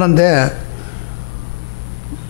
하는데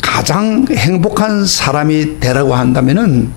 가장 행복한 사람이 되라고 한다면은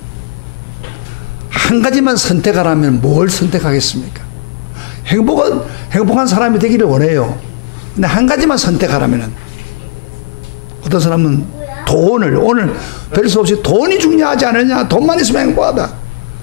한 가지만 선택하라면 뭘 선택하겠습니까? 행복한 사람이 되기를 원해요. 근데 한 가지만 선택하라면은 어떤 사람은 오늘 별 수 없이 돈이 중요하지 않느냐, 돈만 있으면 행복하다.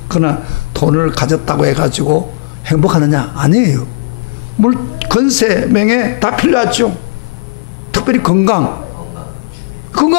그러나 돈을 가졌다고 해가지고 행복하느냐? 아니에요. 건세, 명예 다 필요하죠. 특별히 건강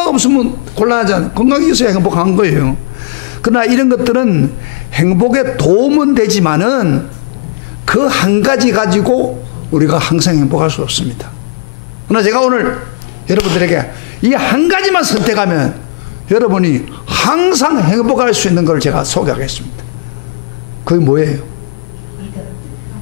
없으면 곤란하잖아요. 건강이 있어야 행복한 거예요. 그러나 이런 것들은 행복에 도움은 되지만은 그 한 가지 가지고 우리가 항상 행복할 수 없습니다. 그러나 제가 오늘 여러분들에게 이 한 가지만 선택하면 여러분이 항상 행복할 수 있는 걸 제가 소개하겠습니다. 그게 뭐예요?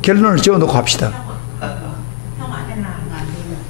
결론을 지어놓고 합시다.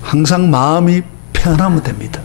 항상 마음이 편하면 됩니다.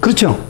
그렇죠?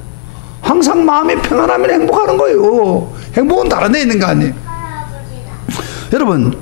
항상 마음이 편안하면 행복하는 거예요. 행복은 다른 데 있는 거 아니에요? 여러분,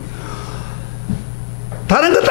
다른 것들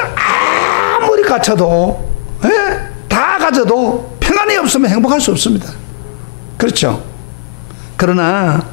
아무리 갖춰도, 다 가져도 평안이 없으면 행복할 수 없습니다. 그렇죠? 그러나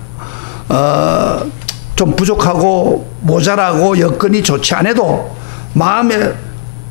좀 부족하고 모자라고 여건이 좋지 않아도 마음에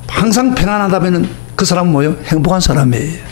항상 평안하다면 그 사람은 뭐예요? 행복한 사람이에요.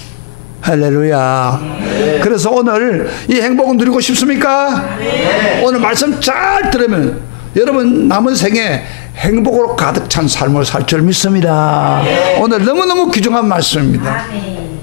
할렐루야. 네. 그래서 오늘 이 행복을 누리고 싶습니까? 네. 오늘 말씀 잘 들으면 여러분 남은 생에 행복으로 가득 찬 삶을 살 줄 믿습니다. 네. 오늘 너무너무 귀중한 말씀입니다. 네.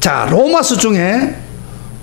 자, 로마서 중에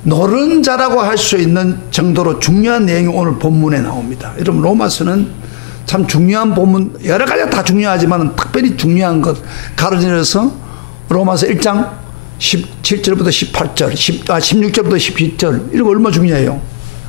노른자라고 할 수 있는 정도로 중요한 내용이 오늘 본문에 나옵니다. 여러분, 로마서는 참 중요한 본문, 여러 가지가 다 중요하지만 특별히 중요한 것 가로질러서 로마서 1장 17절부터 18절, 16절부터 17절, 이런 거 얼마나 중요해요.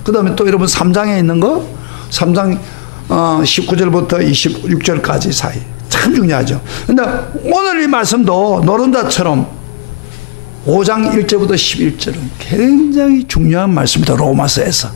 그 다음에 또 여러분 3장에 있는 거, 3장 19절부터 26절까지 사이. 참 중요하죠. 근데 오늘 이 말씀도 노른자처럼 5장 1절부터 11절은 굉장히 중요한 말씀입니다. 로마서에서.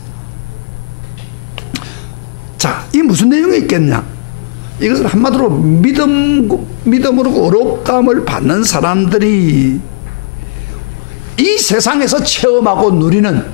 자, 이 무슨 내용이 있겠냐? 이것은 한마디로 믿음으로 어렵감을 받는 사람들이 이 세상에서 체험하고 누리는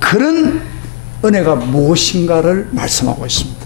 그런 은혜가 무엇인가를 말씀하고 있습니다.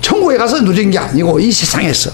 천국에 가서 누리는 게 아니고 이 세상에서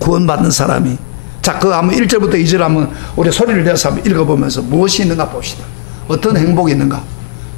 구원받는 사람이. 자, 그 한번 1절부터 2절 한번 우리 소리를 내서 한번 읽어보면서 무엇이 있는가 봅시다. 어떤 행복이 있는가.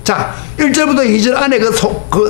자, 1절부터 2절 안에 그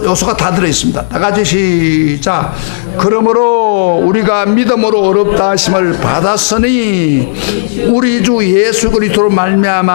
요소가 다 들어있습니다. 다 같이 시작. 그러므로 우리가 믿음으로 어렵다 하심을 받았으니 우리 주 예수 그리스도로 말미암아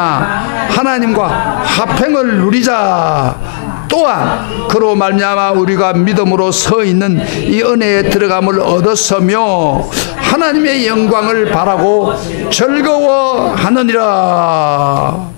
하나님과 화평을 누리자. 또한 그로 말미암아 우리가 믿음으로 서 있는 이 은혜에 들어감을 얻었으며 하나님의 영광을 바라고 즐거워하느니라.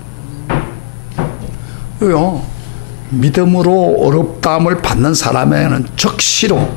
믿음으로 어렵다함을 받는 사람에게는 즉시로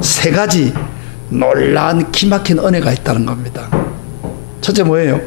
세 가지 놀라운 기막힌 은혜가 있다는 겁니다. 첫째 뭐예요?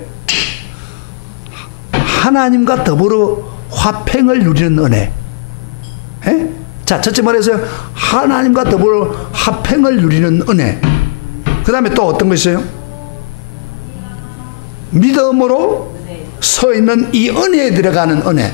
하나님과 더불어 화평을 누리는 은혜. 자, 첫째 말해서요, 하나님과 더불어 화평을 누리는 은혜. 그 다음에 또 어떤 거 있어요? 믿음으로 서 있는 이 은혜에 들어가는 은혜.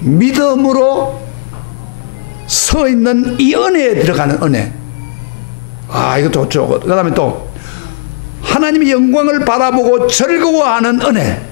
믿음으로 서 있는 이 은혜에 들어가는 은혜. 아, 이거 좋죠. 그 다음에 또 하나님의 영광을 바라보고 즐거워하는 은혜.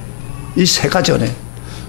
이 세 가지 은혜.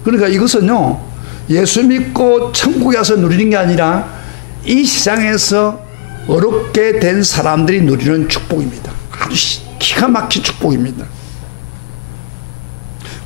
그러니까 이것은요, 예수 믿고 천국에 가서 누리는 게 아니라 이 세상에서 어렵게 된 사람들이 누리는 축복입니다. 아주 기가 막힌 축복입니다.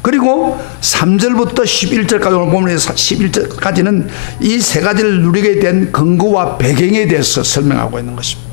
그리고 3절부터 11절까지 오늘 보면 11절까지는 이 세 가지를 누리게 된 근거와 배경에 대해서 설명하고 있는 것입니다.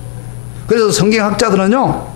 그래서 성경학자들은요,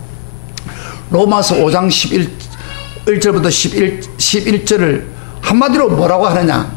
로마서 5장 11절부터 11절을 한마디로 뭐라고 하느냐?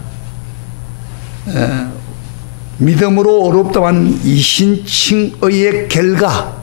믿음으로 어렵다만 이신칭의의 결과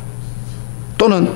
또는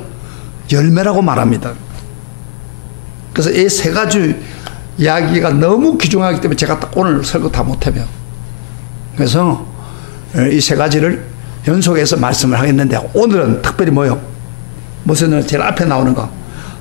열매라고 말합니다. 그래서 이 세 가지 이야기가 너무 귀중하기 때문에 제가 딱 오늘 설교 다 못하면, 그래서 이 세 가지를 연속해서 말씀을 하겠는데 오늘은 특별히 뭐요? 무슨 제일 앞에 나오는 거,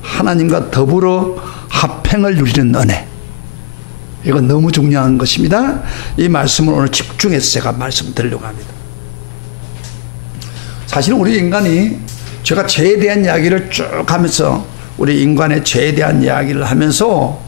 하나님과 더불어 합행을 누리는 은혜. 이건 너무 중요한 것입니다. 이 말씀을 오늘 집중해서 제가 말씀드리려고 합니다. 사실 우리 인간이, 제가 죄에 대한 이야기를 쭉 하면서, 우리 인간의 죄에 대한 이야기를 하면서,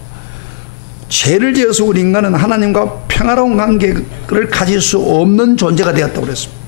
죄를 지어서 우리 인간은 하나님과 평화로운 관계를 가질 수 없는 존재가 되었다고 그랬습니다.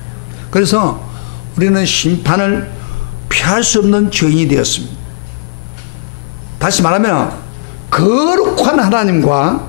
그래서 우리는 심판을 피할 수 없는 죄인이 되었습니다. 다시 말하면 거룩한 하나님과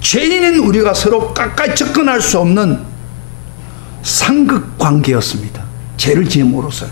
죄인인 우리가 서로 가까이 접근할 수 없는 상극 관계였습니다. 죄를 지음으로써.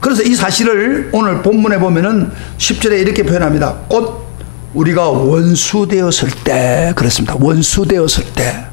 그래서 이 사실을 오늘 본문에 보면은 10절에 이렇게 표현합니다. 곧 우리가 원수 되었을 때, 그렇습니다. 원수 되었을 때.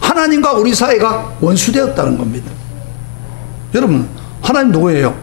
하나님과 우리 사이가 원수 되었다는 겁니다. 여러분, 하나님 누구예요?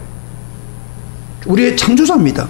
우리의 창조자입니다.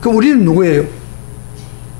그럼 우리는 누구예요?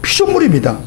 피조물입니다.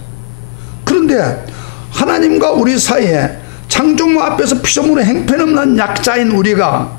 그런데 하나님과 우리 사이에 창조물 앞에서 피조물의 행편없는 약자인 우리가,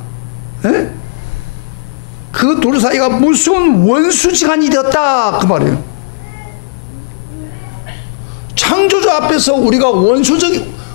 그 둘 사이가 무서운 원수지간이 되었다, 그 말이에요. 창조자 앞에서 우리가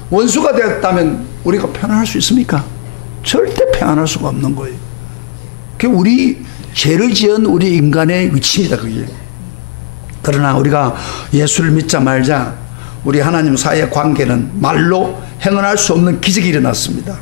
원수가 되었다면 우리가 평안할 수 있습니까? 절대 평안할 수가 없는 거예요. 그게 우리 죄를 지은 우리 인간의 위치입니다, 그게. 그러나 우리가 예수를 믿자 말자 우리 하나님 사이의 관계는 말로 행할 수 없는 기적이 일어났습니다.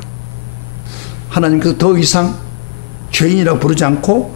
하나님께서 더 이상 죄인이라고 부르지 않고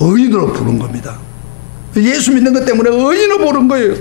의인으로 부른 겁니다. 예수 믿는 것 때문에 의인으로 부른 거예요.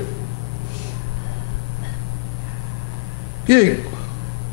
예,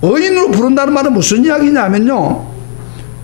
의인으로 부른다는 말은 무슨 이야기냐면요,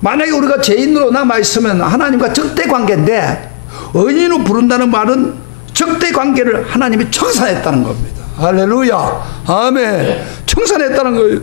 만약에 우리가 죄인으로 남아있으면 하나님과 적대관계인데, 의인으로 부른다는 말은 적대관계를 하나님이 청산했다는 겁니다. 할렐루야, 아멘. 청산했다는 거예요.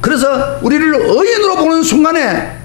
그래서 우리를 의인으로 보는 순간에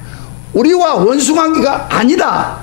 우리와 원수관계가 아니다,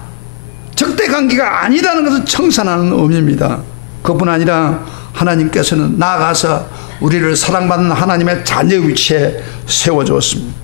적대관계가 아니다는 것을 청산하는 의미입니다. 그뿐 아니라 하나님께서는 나아가서 우리를 사랑받는 하나님의 자녀 위치에 세워주었습니다.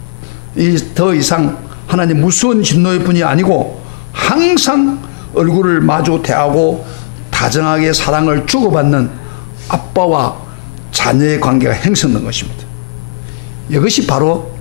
더 이상 하나님 무서운 진노의 분이 아니고 항상 얼굴을 마주 대하고 다정하게 사랑을 주고받는 아빠와 자녀의 관계가 형성된 것입니다. 이것이 바로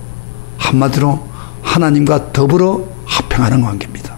한마디로 하나님과 더불어 합행하는 관계입니다.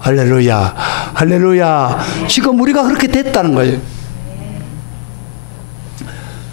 할렐루야, 할렐루야. 지금 우리가 그렇게 됐다는 거예요.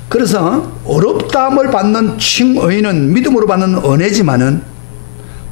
그래서 어렵다함을 받는 칭의는 믿음으로 받는 은혜지만은,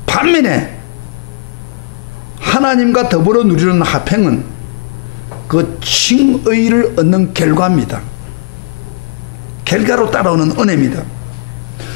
반면에 하나님과 더불어 누리는 합행은 그 칭의를 얻는 결과입니다. 결과로 따라오는 은혜입니다.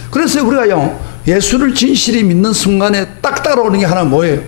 그래서 우리가요, 예수를 진실히 믿는 순간에 딱 따라오는 게 하나 뭐예요?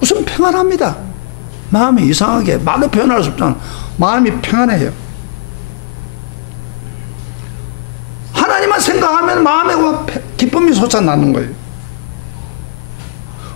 우선 평안합니다. 마음이 이상하게 말로 표현할 수 없잖아. 마음이 평안해요. 하나님만 생각하면 마음에 기쁨이 솟아나는 거예요.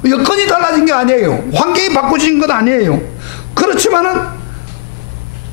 여건이 달라진 게 아니에요. 환경이 바꿔진 건 아니에요. 그렇지만은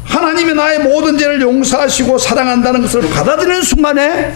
하나님이 나의 모든 죄를 용서하시고 사랑한다는 것을 받아들이는 순간에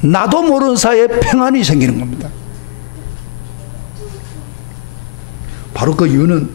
나도 모르는 사이에 평안이 생기는 겁니다. 바로 그 이유는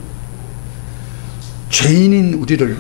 죄인인 우리를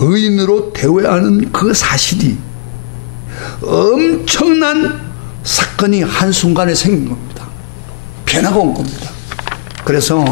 의인으로 대해야 하는 그 사실이 엄청난 사건이 한순간에 생긴 겁니다. 변화가 온 겁니다. 그래서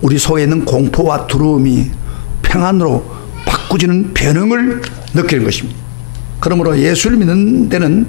우리 속에 있는 공포와 두려움이 평안으로 바꾸지는 변형을 느끼는 것입니다. 그러므로 예수를 믿는 데는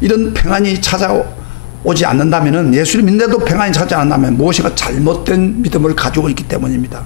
이런 평안이 찾아오지 않는다면, 예수를 믿는데도 평안이 찾아오지 않는다면 무엇인가 잘못된 믿음을 가지고 있기 때문입니다.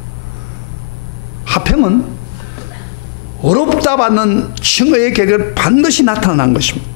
합행은 어렵다 받는 칭의의 계획을 반드시 나타난 것입니다.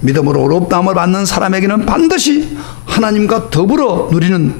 믿음으로 어렵다함을 받는 사람에게는 반드시 하나님과 더불어 누리는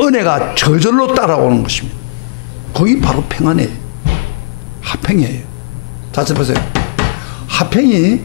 은혜가 저절로 따라오는 것입니다. 거기 바로 평안이에요. 합행이에요. 다시 보세요. 합행이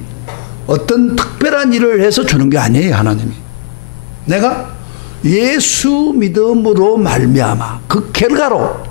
어떤 특별한 일을 해서 주는 게 아니에요. 하나님이 내가 예수 믿음으로 말미암아 그 결과로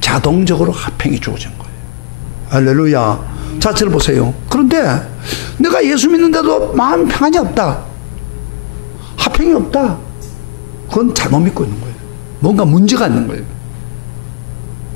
자동적으로 합행이 주어진 거예요. 할렐루야. 자, 자체를 보세요. 그런데 내가 예수 믿는데도 마음 평안이 없다, 화평이 없다, 그건 잘못 믿고 있는 거예요. 뭔가 문제가 있는 거예요.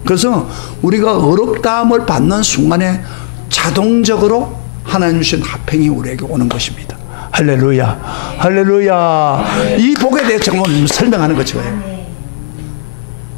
그래서 우리가 어렵다함을 받는 순간에 자동적으로 하나님 주신 화평이 우리에게 오는 것입니다. 할렐루야, 할렐루야. 이 복에 대해서 오늘 설명하는 거죠.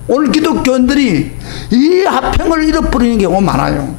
오늘 기독교인들이 이 화평을 잃어버리는 경우가 많아요.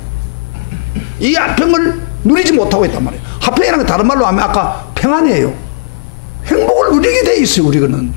이 화평을 누리지 못하고 있단 말이에요. 화평이라는 게 다른 말로 하면 아까 평안이에요. 행복을 누리게 돼 있어요, 우리는.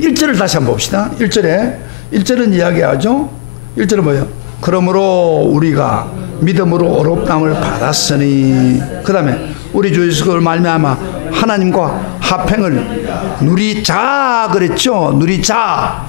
1절을 다시 한번 봅시다. 1절은 이야기하죠. 1절은 뭐예요? 그러므로 우리가 믿음으로 어렵다함을 받았으니, 그 다음에 우리 주 예수 그리스도를 말미암아 하나님과 화평을 누리자 그랬죠. 누리자.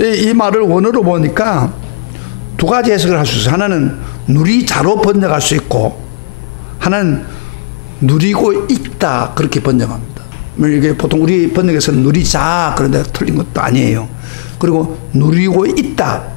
이 말을 원어로 보니까 두 가지 해석을 할 수 있어요. 하나는 누리자로 번역할 수 있고, 하나는 누리고 있다 그렇게 번역합니다. 이게 보통 우리 번역에서는 누리자 그런데 틀린 것도 아니에요. 그리고 누리고 있다.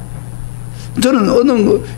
저는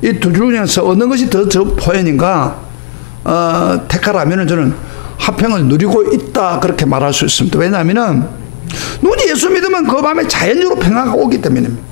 이 두 줄 중에서 어느 것이 더 표현인가 택하라면 저는 화평을 누리고 있다 그렇게 말할 수 있습니다. 왜냐하면 눈이 예수 믿으면 그 밤에 자연적으로 평화가 오기 때문입니다.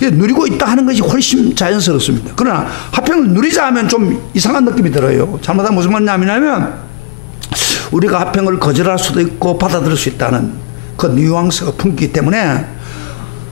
누리고 있다 하는 것이 훨씬 자연스럽습니다. 그러나 화평을 누리자 하면 좀 이상한 느낌이 들어요. 잘못하면 무슨 말이냐면 우리가 화평을 거절할 수도 있고 받아들일 수 있다는 그 뉘앙스가 품기 때문에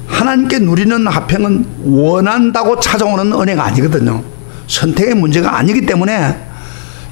하나님께 누리는 화평은 원한다고 찾아오는 은혜가 아니거든요. 선택의 문제가 아니기 때문에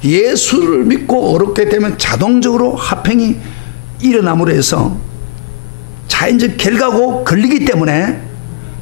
예수를 믿고 어렵게 되면 자동적으로 화평이 일어남으로 해서 자연적 결과고 걸리기 때문에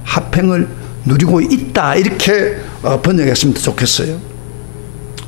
화평을 누리고 있다 이렇게 번역했으면 좋겠어요.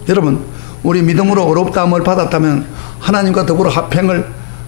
여러분, 우리 믿음으로 어렵다함을 받았다면 하나님과 더불어 화평을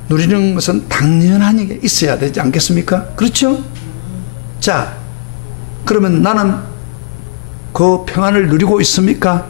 누리는 것은 당연한 일이 있어야 되지 않겠습니까? 그렇죠? 자, 그러면 나는 그 평안을 누리고 있습니까?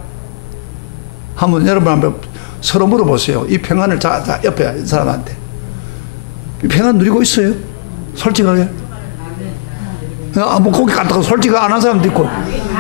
한번 여러분 한번 서로 물어보세요. 이 평안을 자 옆에 사람한테 이 평안 누리고 있어요? 솔직하게. 뭐 거기 갔다가 솔직히 안 한 사람도 있고.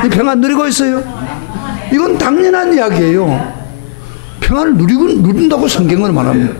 이 평안 누리고 있어요? 이건 당연한 이야기예요. 평안을 누린다고 성경은 말합니다.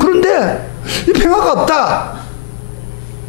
그런데 이 평화가 없다.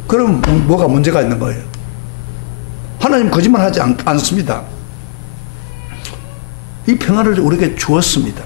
그럼 뭐가 문제가 있는 거예요? 하나님 거짓말하지 않습니다. 이 평안을 우리에게 주었습니다.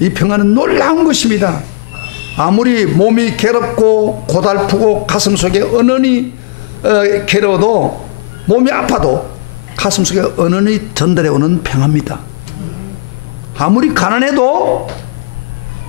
이 평안은 놀라운 것입니다. 아무리 몸이 괴롭고 고달프고 가슴속에 은은히 괴로워도, 몸이 아파도 가슴속에 은은히 전달해 오는 평안입니다. 아무리 가난해도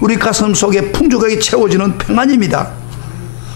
우리 가슴속에 풍족하게 채워지는 평안입니다.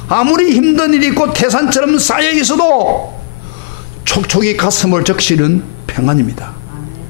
아무리 힘든 일이 있고 태산처럼 쌓여 있어도 촉촉이 가슴을 적시는 평안입니다.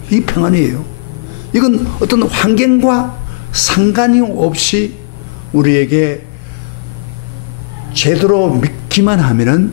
이 평안이에요. 이건 어떤 환경과 상관이 없이 우리에게 제대로 믿기만 하면은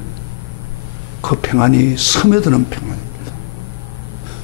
그 평안이 스며드는 평안입니다.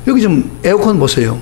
여기 좀 에어컨 보세요.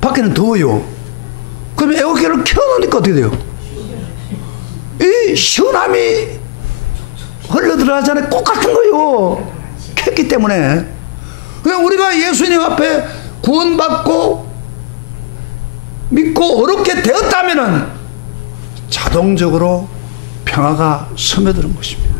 밖에는 더워요. 그럼 에어컨을 켜놓으니까 어떻게 돼요? 이 시원함이 흘러들어가잖아요. 꽃 같은 거요. 켰기 때문에. 그냥 우리가 예수님 앞에 구원받고 믿고 어렵게 되었다면은 자동적으로 평화가 스며드는 것입니다.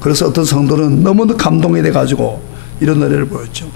그래서 어떤 성도는 너무 감동이 돼가지고 이런 노래를 보였죠.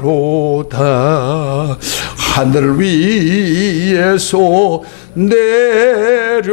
평화로다 하늘 위에서 내려오네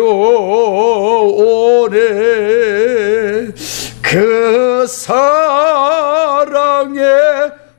그 사랑의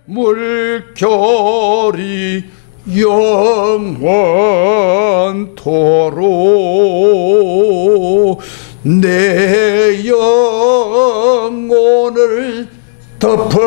물결이 영원토록 내 영혼을 덮어소서.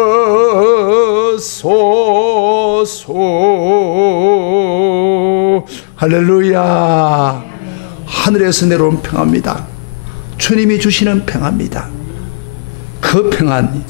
할렐루야. 하늘에서 내려온 평화입니다. 주님이 주시는 평화입니다. 그 평안이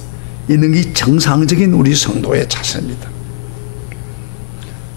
있는 게 정상적인 우리 성도의 자세입니다.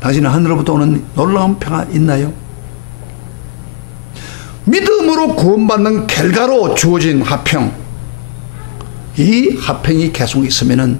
당신은 하늘로부터 오는 놀라운 평화 있나요? 믿음으로 구원받는 결과로 주어진 화평, 이 화평이 계속 있으면은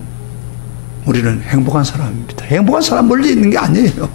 우리는 행복한 사람입니다. 행복한 사람 멀리 있는 게 아니에요.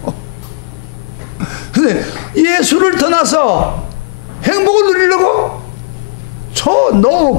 근데 예수를 떠나서 행복을 누리려고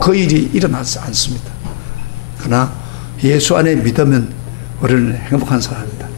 그 일이 일어나지 않습니다. 그러나 예수 안에 믿으면 우리는 행복한 사람입니다.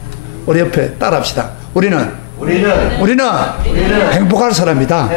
우리 옆에 따라합시다. 우리는 행복한 사람이다.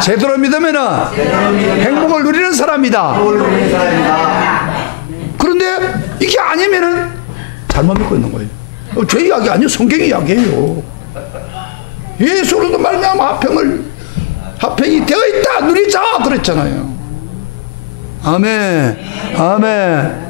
제대로 믿으면 행복을 누리는 사람이다. 그런데 이게 아니면은 잘못 믿고 있는 거예요. 제 이야기 아니에요. 성경 이야기예요. 예수로도 말미암아 화평이 되어 있다. 누리자 그랬잖아요. 아멘. 아멘.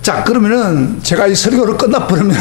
자, 그러면은 제가 이 설교를 끝나버리면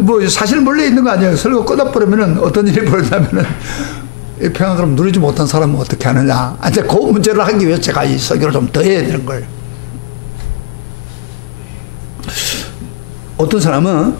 뭐 사실 몰래 있는 거 아니에요. 설교 끝나버리면은 어떤 일이 벌어지냐면은 이 평안 그럼 누리지 못한 사람은 어떻게 하느냐. 이제 그 문제를 하기 위해서 제가 이 설교를 좀 더 해야 되는 거예요. 어떤 사람은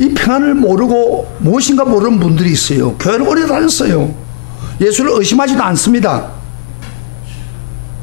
이 평안을 모르고 무엇인가 모르는 분들이 있어요. 교회를 오래 다녔어요. 예수를 의심하지도 않습니다.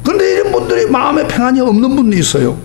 그런데 이런 분들이 마음에 평안이 없는 분도 있어요.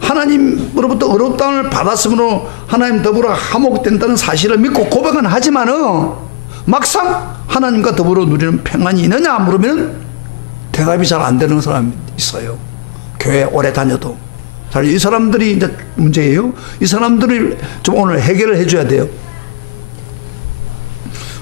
하나님으로부터 어렵다함을 받았으므로 하나님 더불어 화목된다는 사실을 믿고 고백은 하지만은 막상 하나님과 더불어 누리는 평안이 있느냐 물으면 대답이 잘 안 되는 사람이 있어요. 교회 오래 다녀도. 자, 이 사람들이 이제 문제예요. 이 사람들을 좀 오늘 해결을 해줘야 돼요.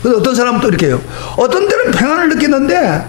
그래서 어떤 사람은 또 이렇게 해요. 어떤 데는 평안을 느끼는데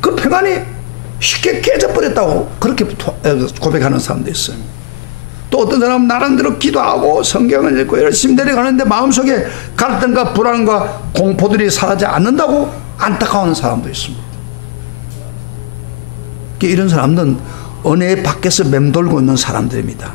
그 평안이 쉽게 깨져버렸다고 그렇게 고백하는 사람도 있어요. 또 어떤 사람은 나름대로 기도하고 성경을 읽고 열심히 내려가는데 마음속에 갈등과 불안과 공포들이 사라지지 않는다고 안타까워하는 사람도 있습니다. 이런 사람들은 은혜 밖에서 맴돌고 있는 사람들입니다.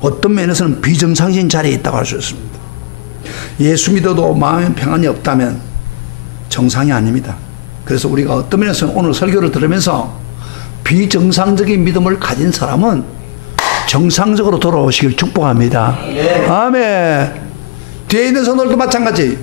어떤 면에서는 비정상적인 자리에 있다고 할 수 있습니다. 예수 믿어도 마음에 평안이 없다면 정상이 아닙니다. 그래서 우리가 어떤 면에서는 오늘 설교를 들으면서 비정상적인 믿음을 가진 사람은 정상적으로 돌아오시길 축복합니다. 아멘. 뒤에 있는 성도들도 마찬가지.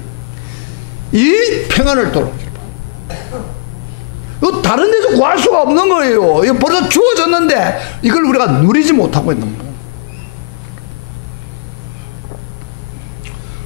이 평안을 돌아오길 바랍니다. 다른 데서 구할 수가 없는 거예요. 이거 벌써 주어졌는데 이걸 우리가 누리지 못하고 있는 거예요.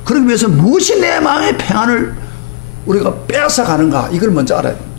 그러기 위해서 무엇이 내 마음의 평안을 우리가 빼앗아가는가 이걸 먼저 알아야 됩니다.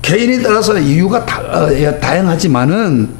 개인에 따라서 이유가 다양하지만은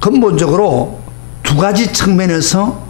근본적으로 두 가지 측면에서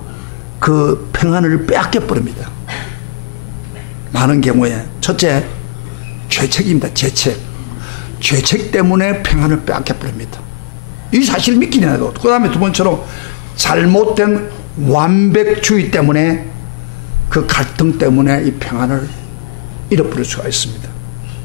그 평안을 빼앗겨 버립니다. 많은 경우에 첫째 죄책입니다. 죄책 때문에 평안을 빼앗겨 버립니다. 이 사실을 믿기는 해도 그 다음에 두 번째로 잘못된 완벽주의 때문에 그 갈등 때문에 이 평안을 잃어버릴 수가 있습니다.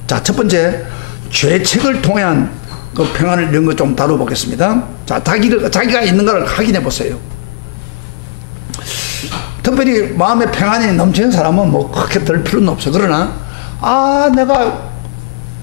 자, 첫 번째 죄책을 통한 그 평안을 이런 거 좀 다뤄보겠습니다. 자, 자기가 있는 걸 확인해 보세요. 특별히 마음에 평안이 넘치는 사람은 뭐 그렇게 들 필요는 없어. 그러나 내가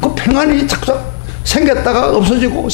그 평안이 자꾸 생겼다가 없어지고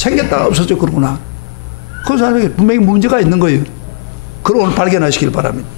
그러구나. 그 사람에게 분명히 문제가 있는 거예요. 그걸 오늘 발견하시길 바랍니다.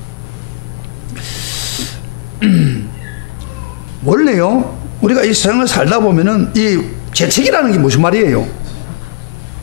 원래요, 우리가 이 세상을 살다 보면은 이 죄책이라는 게 무슨 말이에요?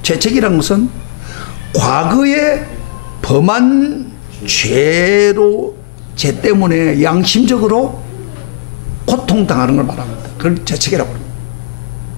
죄책이라는 것은 과거에 범한 죄 때문에 양심적으로 고통당하는 걸 말합니다. 그걸 죄책이라고 합니다.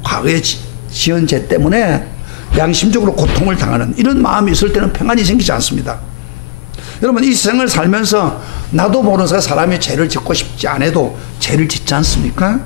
과거에 지은 죄 때문에 양심적으로 고통을 당하는 이런 마음이 있을 때는 평안이 생기지 않습니다. 여러분, 이 세상을 살면서 나도 모르는 사람이 죄를 짓고 싶지 않아도 죄를 짓지 않습니까?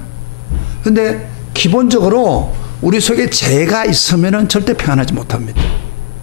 근데 기본적으로 우리 속에 죄가 있으면 절대 평안하지 못합니다.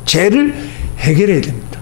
죄를 해결해야 됩니다.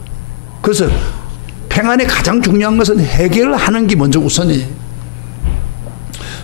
그래서 평안의 가장 중요한 것은 해결하는 게 먼저 우선이에요.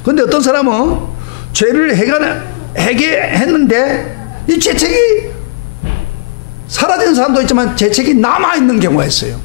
그런데 어떤 사람은 죄를 해결했는데 이 죄책이 사라지는 사람도 있지만 죄책이 남아있는 경우가 있어요.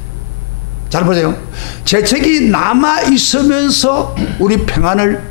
잘 보세요. 죄책이 남아있으면서 우리 평안을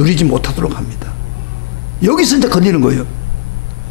누리지 못하도록 합니다. 여기서 이제 걸리는 거예요.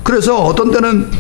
그래서 어떤 때는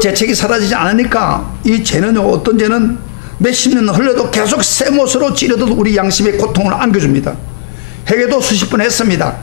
죄책이 사라지지 않으니까 이 죄는, 어떤 죄는 몇십 년 흘러도 계속 새못으로 찌려도 우리 양심에 고통을 안겨줍니다. 회개도 수십 번 했습니다.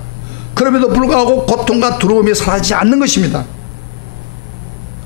그럼에도 불구하고 고통과 두려움이 사라지지 않는 것입니다.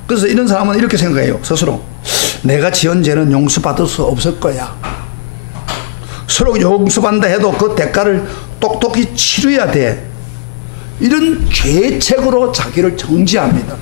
그래서 이런 사람은 이렇게 생각해요. 스스로 내가 지은 죄는 용서받을 수 없을 거야. 서로 용서받는다 해도 그 대가를 똑똑히 치러야 돼. 이런 죄책으로 자기를 정지합니다.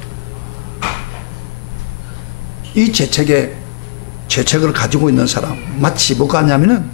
이 죄책을 가지고 있는 사람, 마치 뭐가 하냐면은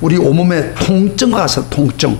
우리 온몸에 통증과 같아요. 통증.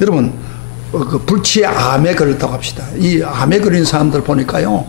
여러분, 그 불치의 암에 걸렸다고 합시다. 이 암에 걸린 사람들 보니까요,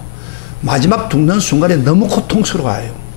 마지막 죽는 순간에 너무 고통스러워요.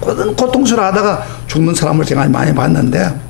고통스러워 하다가 죽는 사람을 제가 많이 봤는데,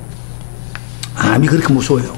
암이 그렇게 무서워요.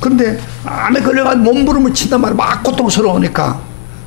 그런데 암에 걸려가지고 몸부림을 친단 말이에요. 막 고통스러우니까.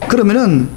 그러면은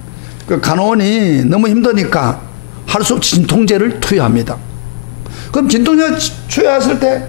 그 간호원이 너무 힘드니까 할 수 없이 진통제를 투여합니다. 그럼 진통제 투여했을 때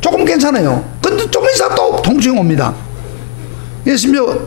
조금 괜찮아요. 근데 조금 있다가 또 통증이 옵니다. 심지어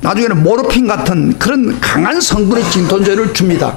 나중에는 모르핀 같은 그런 강한 성분의 진통제를 줍니다.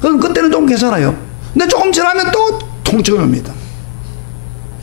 그럼 그때는 좀 괜찮아요. 근데 조금 지나면 또 통증이 옵니다.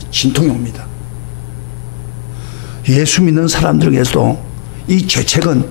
진통이 옵니다. 예수 믿는 사람들에게서도 이 죄책은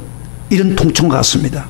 이런 통증과 같습니다.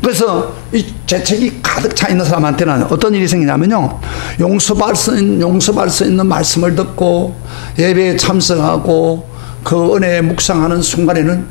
그래서 이 죄책이 가득 차 있는 사람한테는 어떤 일이 생기냐면요, 용서받을 수 있는 말씀을 듣고 예배에 참석하고 그 은혜에 묵상하는 순간에는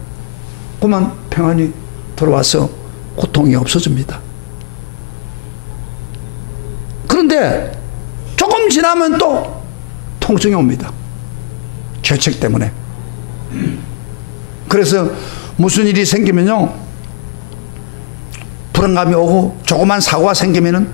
그만 평안이 들어와서 고통이 없어집니다. 그런데 조금 지나면 또 통증이 옵니다. 죄책 때문에. 그래서 무슨 일이 생기면요, 불안감이 오고 조그만 사고가 생기면은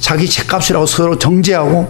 자기 죄값이라고 서로 정죄하고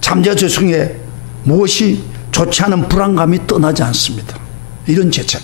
잠재적 중에 무엇이 좋지 않은 불안감이 떠나지 않습니다. 이런 죄책.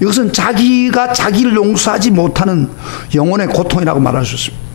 이것은 자기가 자기를 용서하지 못하는 영혼의 고통이라고 말할 수 있습니다.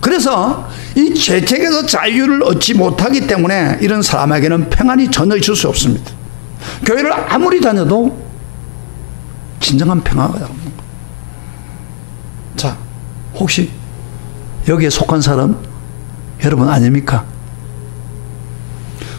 그래서 이 죄책에서 자유를 얻지 못하기 때문에 이런 사람에게는 평안이 전혀 있을 수 없습니다. 교회를 아무리 다녀도 진정한 평화가 없는 거예요. 자, 혹시 여기에 속한 사람 여러분 아닙니까?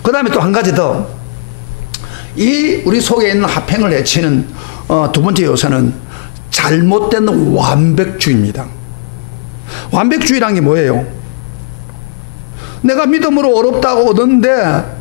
그 다음에 또 한 가지 더, 이 우리 속에 있는 합행을 해치는 두 번째 요소는 잘못된 완벽주의입니다. 완벽주의란 게 뭐예요? 내가 믿음으로 어렵다고 얻었는데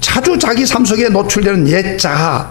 자주 자기 삶 속에 노출되는 옛 자아,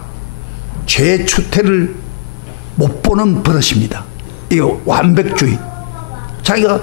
죄의 추태를 못 보는 버릇입니다. 이게 완벽주의. 자기가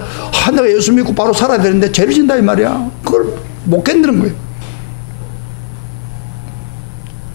내가 예수 믿고 바로 살아야 되는데 죄를 진다 이 말이야. 그걸 못 견디는 거예요.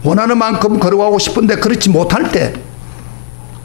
원하는 만큼 걸어가고 싶은데 그렇지 못할 때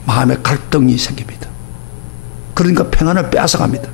마음에 갈등이 생깁니다. 그러니까 평안을 빼앗아갑니다.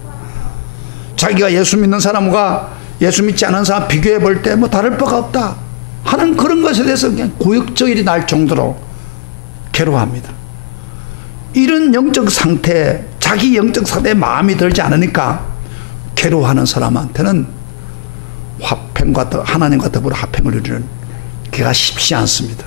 자기가 예수 믿는 사람과 예수 믿지 않은 사람 비교해 볼 때 뭐 다를 바가 없다 하는 그런 것에 대해서 그냥 고역적일이 날 정도로 괴로워합니다. 이런 영적 상태, 자기 영적 상태에 마음이 들지 않으니까 괴로워하는 사람한테는 하나님과 더불어 화평을 이루는 게가 쉽지 않습니다.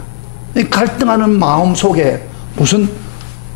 갈등하는 마음 속에 무슨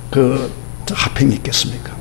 그 화평이 있겠습니까?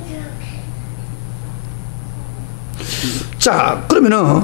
자, 그러면은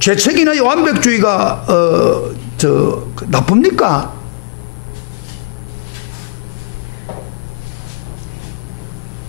죄책이나 완벽주의가 나쁩니까?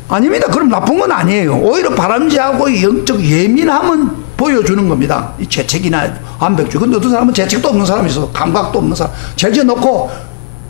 아닙니다. 그럼 나쁜 건 아니에요. 오히려 바람직하고 영적 예민함은 보여주는 겁니다. 이 죄책이나 완벽주의. 근데 어떤 사람은 죄책도 없는 사람이 있어. 감각도 없는 사람. 죄지어 놓고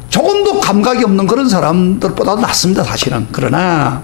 조금도 감각이 없는 그런 사람들보다도 낫습니다, 사실은. 그러나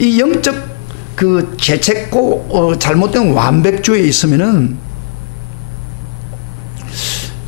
이 영적 그 죄책고 잘못된 완벽주의에 있으면은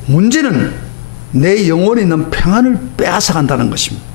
문제는 내 영혼에 있는 평안을 빼앗아간다는 것입니다.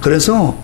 그래서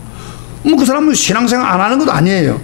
그 사람은 신앙생활 안 하는 것도 아니에요.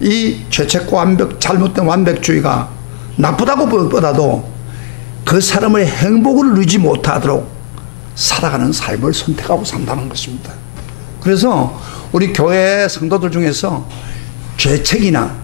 이 죄책과 잘못된 완벽주의가 나쁘다고 보다도 그 사람의 행복을 누리지 못하도록 살아가는 삶을 선택하고 산다는 것입니다. 그래서 우리 교회 성도들 중에서 죄책이나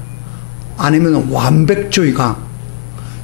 아니면 완벽주의가,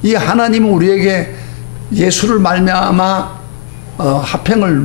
이 하나님은 우리에게 예수를 말미암아 화평을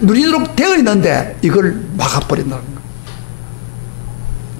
누리도록 되어 있는데 이걸 막아버린다는 거예요.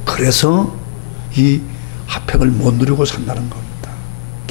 그래서 이 화평을 못 누리고 산다는 겁니다.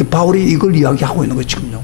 바울이 이걸 이야기하고 있는 거예요, 지금요.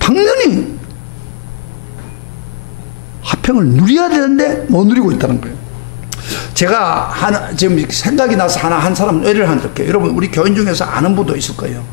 당연히 화평을 누려야 되는데 못 누리고 있다는 거예요. 제가 지금 생각이 나서 한 사람 예를 하나 들게요. 여러분, 우리 교인 중에서 아는 분도 있을 거예요.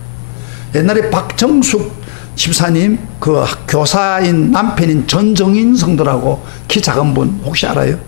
옛날에 박정숙 집사님, 그 교사인 남편인 전정인 성도라고 키 작은 분 혹시 알아요?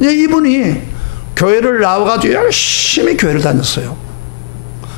이분이 교회를 나와가지고 열심히 교회를 다녔어요.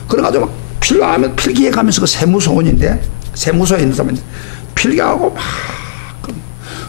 그래가지고 막 필요하면 필기해 가면서, 그 세무서원인데, 세무소에 있는 사람인데 필기하고 막.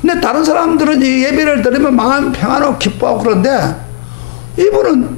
근데 다른 사람들은 이 예배를 드리면 마음 평안하고 기뻐하고 그런데 이분은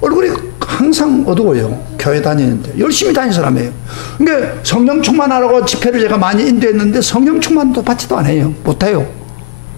얼굴이 항상 어두워요. 교회 다니는데 열심히 다니는 사람이에요. 그러니까 성령 충만하라고 집회를 제가 많이 인도했는데 성령 충만도 받지도 않아요. 못해요.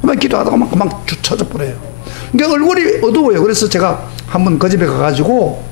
그만 기도하다가 막 그만 쳐져 버려요. 그러니까 얼굴이 어두워요. 그래서 제가 한번 그 집에 가가지고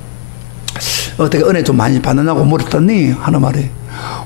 어떻게 은혜 좀 많이 받느냐고 물었더니 하는 말이,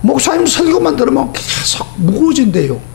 목사님 설교만 들으면 계속 무거워진대요.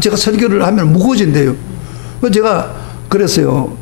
제가 설교를 하면 무거워진대요. 제가 그랬어요.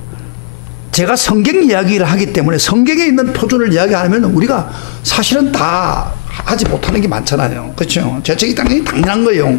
제가 성경 이야기를 하기 때문에 성경에 있는 표준을 이야기하면 우리가 사실은 다 하지 못하는 게 많잖아요. 그렇죠? 재책이 당연히 당연한 거예요.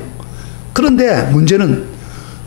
그런데 문제는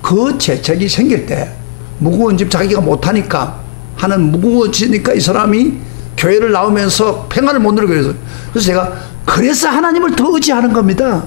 그 재책이 생길 때 무거운 집 자기가 못하니까 하는, 무거워지니까 이 사람이 교회를 나오면서 평안을 못 누리고 그래서 제가 그래서 하나님을 더 의지하는 겁니다.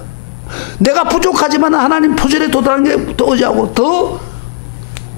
내가 부족하지만 하나님 표절에 도달하는 게 더 의지하고 더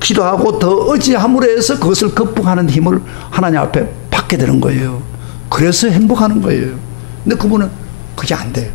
기도하고 더 의지함으로 해서 그것을 극복하는 힘을 하나님 앞에 받게 되는 거예요. 그래서 행복하는 거예요. 근데 그분은 그게 안 돼요.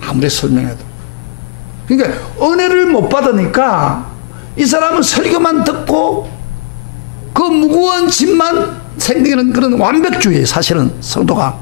아무리 설명해도. 그러니까 은혜를 못 받으니까 이 사람은 설교만 듣고 그 무거운 짐만 생기는 그런 완벽주의, 사실은 성도가.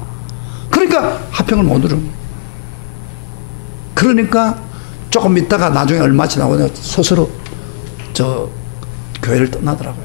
그러니까 화평을 못 누르는 거예요. 그러니까 조금 있다가 나중에 얼마 지나고 스스로 교회를 떠나더라고요.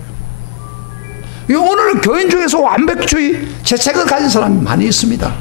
오늘 교인 중에서 완벽주의 재책을 가진 사람이 많이 있습니다.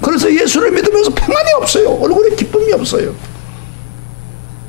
그래서 예수를 믿으면서 평안이 없어요. 얼굴에 기쁨이 없어요.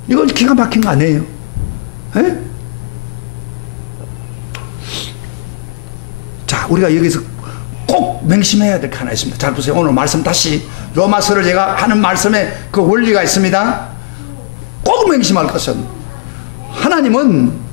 이건 기가 막힌 거 아니에요? 에? 자, 우리가 여기서 꼭 맹심해야 될 게 하나 있습니다. 잘 보세요. 오늘 말씀 다시 로마서를 제가 하는 말씀에 그 원리가 있습니다. 꼭 맹심할 것은, 하나님은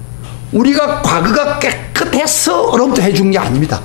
우리가 과거가 깨끗해서 어렵게 해준 게 아닙니다.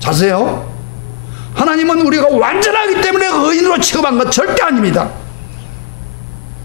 자세요. 하나님은 우리가 완전하기 때문에 의인으로 취급한 것 절대 아닙니다.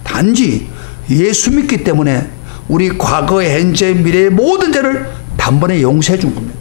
단지 예수 믿기 때문에 우리 과거, 현재, 미래의 모든 죄를 단번에 용서해 준 겁니다.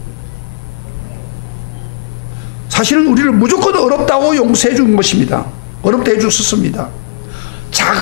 사실은 우리를 무조건 어렵다고 용서해 준 것입니다. 어렵게 해 주셨습니다.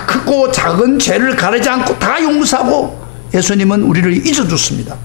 크고 작은 죄를 가리지 않고 다 용서하고 예수님은 우리를 잊어줬습니다.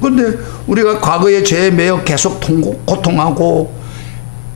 그런데 우리가 과거의 죄에 매여 계속 고통하고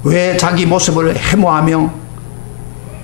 왜 자기 모습을 해모하며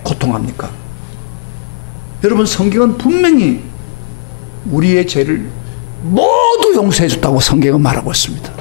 고통합니까? 여러분, 성경은 분명히 우리의 죄를 모두 용서해 줬다고 성경은 말하고 있습니다.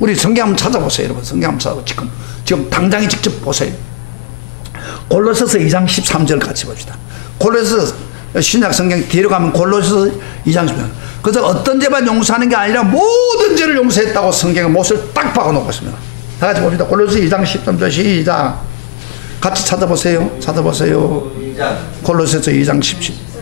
우리 성경 한번 찾아보세요. 여러분, 성경 한번 찾아보세요. 지금 당장에 직접 보세요. 골로새서 2장 13절 같이 봅시다. 골로새서 신약 성경 뒤로 가면 골로새서 2장 13절. 그래서 어떤 죄만 용서하는 게 아니라 모든 죄를 용서했다고 성경의 못을 딱 박아놓고 있습니다. 다 같이 봅시다. 골로새서 2장 13절 시작. 같이 찾아보세요. 찾아보세요. 골로새서 2장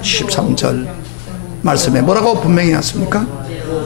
13절 말씀에 뭐라고 분명히 했습니까?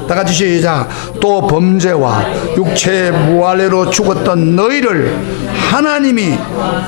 다 같이 시작. 또 범죄와 육체의 무할례로 죽었던 너희를 하나님이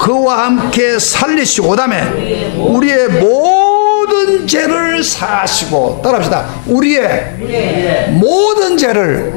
그와 함께 살리시고, 그다음에 우리의 모든 죄를 사하시고, 따라합시다. 우리의 모든 죄를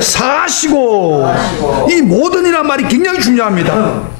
사하시고. 이 모든이란 말이 굉장히 중요합니다.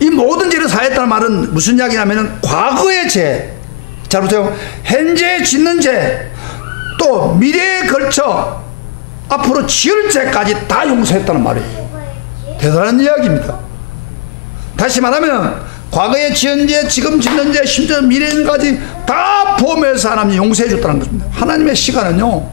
이 모든 죄를 사했다는 말은 무슨 이야기냐면 과거의 죄, 잘 보세요. 현재 짓는 죄, 또 미래에 걸쳐 앞으로 지을 죄까지 다 용서했다는 말이에요. 대단한 이야기입니다. 다시 말하면 과거에 지은 죄, 지금 짓는 죄, 심지어 미래까지 다 포함해서 하나님이 용서해 줬다는 것입니다. 하나님의 시간은요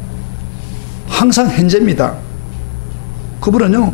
항상 현재입니다. 그분은요,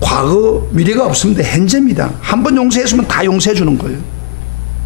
과거, 미래가 없습니다. 현재입니다. 한번 용서했으면 다 용서해 주는 거예요.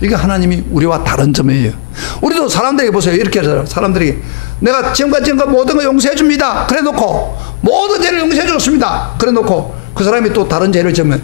이게 하나님이 우리와 다른 점이에요. 우리도 사람들에게 보세요. 이렇게 해서 사람들에게 내가 지금까지 모든 거 용서해 줍니다. 그래 놓고 모든 죄를 용서해 줬습니다. 그래 놓고 그 사람이 또 다른 죄를 지으면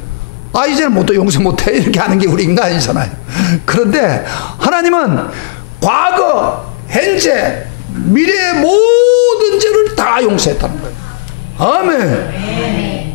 아, 이제는 못 용서 못해. 이렇게 하는 게 우리 인간이잖아요. 그런데 하나님은 과거, 현재, 미래의 모든 죄를 다 용서했다는 거예요. 아멘.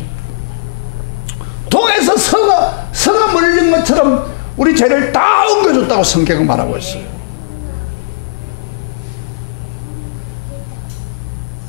동에서 서가 물린 것처럼 우리 죄를 다 옮겨줬다고 성경은 말하고 있어요.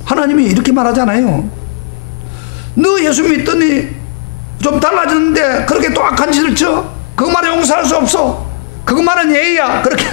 하나님이 이렇게 말하잖아요. 너 예수 믿더니 좀 달라졌는데 그렇게 또 악한 짓을 쳐? 그것만은 용서할 수 없어. 그것만은 예의야. 그렇게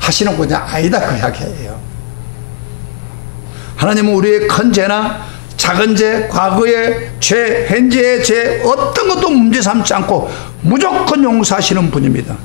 하시는 거냐? 아니다. 그 이야기예요. 하나님은 우리의 큰 죄나 작은 죄, 과거의 죄, 현재의 죄 어떤 것도 문제 삼지 않고 무조건 용서하시는 분입니다.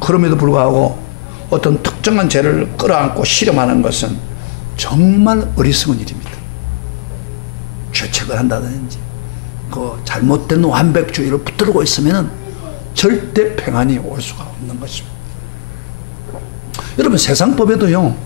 그럼에도 불구하고 어떤 특정한 죄를 끌어안고 실험하는 것은 정말 어리석은 일입니다. 죄책을 한다든지 그 잘못된 완벽주의를 붙들고 있으면 절대 평안이 올 수가 없는 것입니다. 여러분, 세상 법에도요,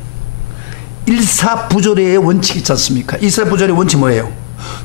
일사부조리의 원칙이 있지 않습니까? 일사부조리의 원칙이 뭐예요?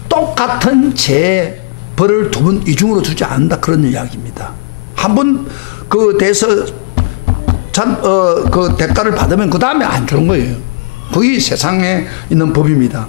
똑같은 죄 벌을 두 번 이중으로 주지 않는다, 그런 이야기입니다. 한 번 그 대해서 그 대가를 받으면 그 다음에 안 주는 거예요. 그게 세상에 있는 법입니다.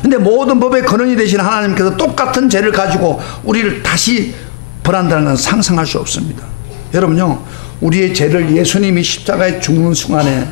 근데 모든 법의 근원이 되신 하나님께서 똑같은 죄를 가지고 우리를 다시 벌한다는 건 상상할 수 없습니다. 여러분요, 우리의 죄를 예수님이 십자가에 죽는 순간에,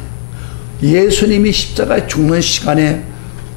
예수님이 십자가에 죽는 시간에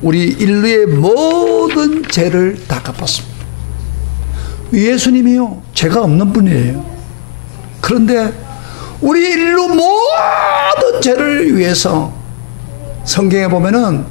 우리 인류의 모든 죄를 다 갚았습니다. 예수님이요, 죄가 없는 분이에요. 그런데 우리 인류 모든 죄를 위해서 성경에 보면은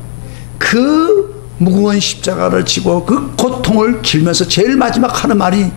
그 무거운 십자가를 지고 그 고통을 길면서 제일 마지막 하는 말이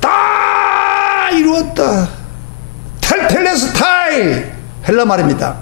다 이루었다. 텔텔레스타이, 헬라 말입니다.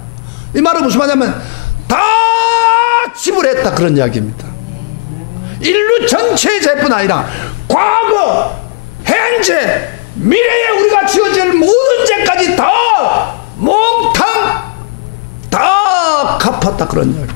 이 말은 무슨 말이냐면 다 지불했다, 그런 이야기입니다. 인류 전체의 죄뿐 아니라 과거, 현재, 미래에 우리가 지어질 모든 죄까지 다 몽탕 다 갚았다, 그런 이야기.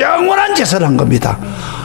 영원한 제사를 한 겁니다.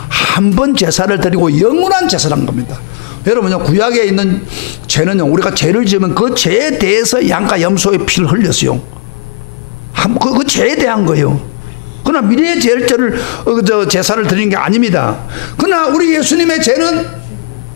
한 번 제사를 드리고 영원한 제사를 한 겁니다. 여러분요, 구약에 있는 죄는요, 우리가 죄를 지으면 그 죄에 대해서 양과 염소의 피를 흘렸어요. 그 죄에 대한 거예요. 그러나 미래의 제사를 드리는 게 아닙니다. 그러나 우리 예수님의 죄는,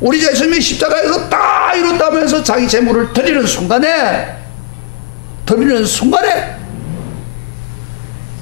우리 예수님이 십자가에서 다 이뤘다면서 자기 제물을 드리는 순간에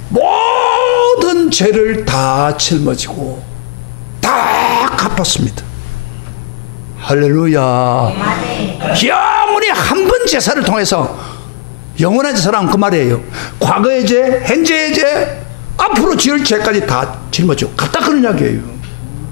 모든 죄를 다 짊어지고 다 갚았습니다. 할렐루야. 영원히 한 번 제사를 통해서 영원한 제사란 그 말이에요. 과거의 죄, 현재의 죄, 앞으로 지을 죄까지 다 짊어지고 갔다, 그런 이야기예요.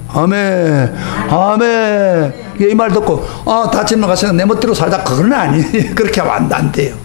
아멘. 아멘. 이 말 듣고 다 짊어가서 내 멋대로 살다, 그건 아니에요. 그렇게 하면 안 돼요.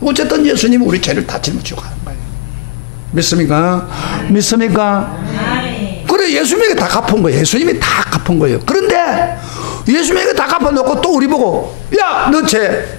어쨌든 예수님은 우리 죄를 다 짊어지고 가는 거예요. 믿습니까? 믿습니까? 그래, 예수님에게 다 갚은 거예요. 예수님이 다 갚은 거예요. 그런데 예수님에게 다 갚아놓고 또 우리 보고 야, 너 죄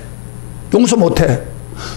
용서 못해,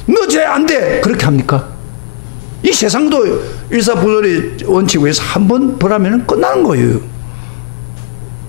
너 죄 안 돼, 그렇게 합니까? 이 세상도 일사부조리 원칙에 의해서 한 번 벌하면 끝나는 거예요.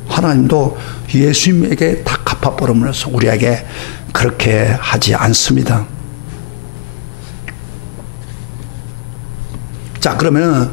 하나님도 예수님에게 다 갚아버림으로써 우리에게 그렇게 하지 않습니다. 자, 그러면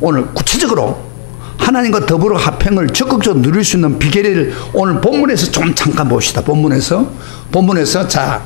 오늘 구체적으로 하나님과 더불어 화평을 적극적으로 누릴 수 있는 비결을 오늘 본문에서 좀 잠깐 봅시다. 본문에서 자,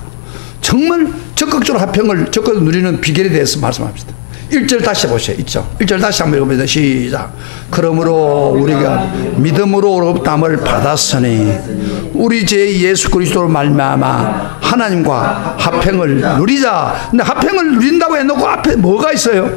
정말 적극적으로 화평을 적극적으로 누리는 비결에 대해서 말씀합시다. 1절 다시 보세요. 1절 다시 한번 읽어보세요. 시작. 그러므로 우리가 믿음으로 의롭다함을 받았으니 우리 제 예수 그리스도로 말미암아 하나님과 화평을 누리자. 근데 화평을 누린다고 해놓고 앞에 뭐가 있어요?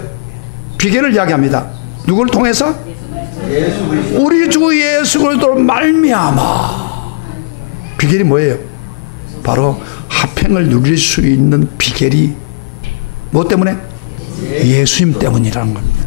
비결을 이야기합니다. 누구를 통해서? 우리 주 예수 그리스도로 말미암아. 비결이 뭐예요? 바로 화평을 누릴 수 있는 비결이 뭐 때문에? 예수님 때문이라는 겁니다.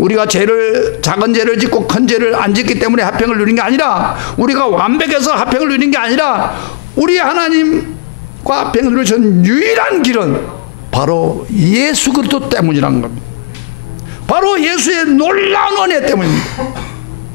우리가 작은 죄를 짓고 큰 죄를 안 짓기 때문에 화평을 누린 게 아니라, 우리가 완벽해서 화평을 누린 게 아니라, 우리 하나님과 화평을 누리신 유일한 길은 바로 예수 그리스도 때문이라는 겁니다. 바로 예수의 놀라운 은혜 때문입니다.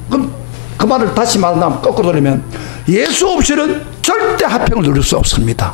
그럼 그 말을 다시 말하면, 거꾸로 돌리면, 예수 없이는 절대 화평을 누릴 수 없습니다.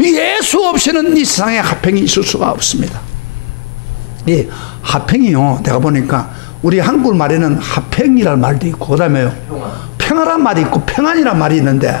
예수 없이는 이 세상에 화평이 있을 수가 없습니다. 이 화평이요, 내가 보니까 우리 한국 말에는 화평이라는 말도 있고, 그 다음에요, 평화란 말이 있고 평안이란 말이 있는데,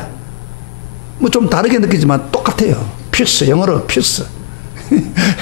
뭐 좀 다르게 느끼지만 똑같아요. 피스, 영어로 피스.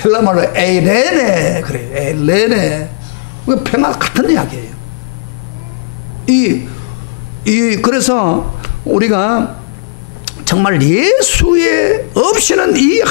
헬라 말로 에이레네, 그래요. 에이레네. 평화 같은 이야기예요. 그래서 우리가 정말 예수의 없이는 이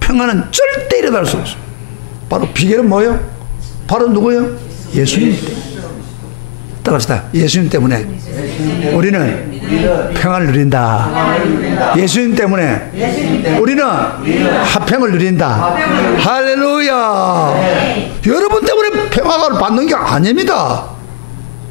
평화는 절대 일어날 수 없어요. 바로 비결은 뭐예요? 바로 누구예요? 예수님 때문에. 따라합시다. 예수님 때문에 우리는 평화를 누린다. 예수님 때문에 우리는 화평을 누린다. 할렐루야. 여러분 때문에 평화를 받는 게 아닙니다.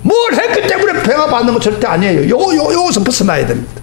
뭘 했기 때문에 평화 받는 거 절대 아니에요. 요것은 벗어나야 됩니다.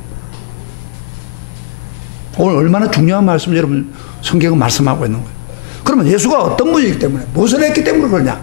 오늘 얼마나 중요한 말씀 여러분 성경은 말씀하고 있는 거예요. 그러면 예수가 어떤 분이기 때문에, 무엇을 했기 때문에 그러냐?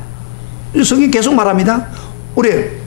성경이 계속 말합니다. 우리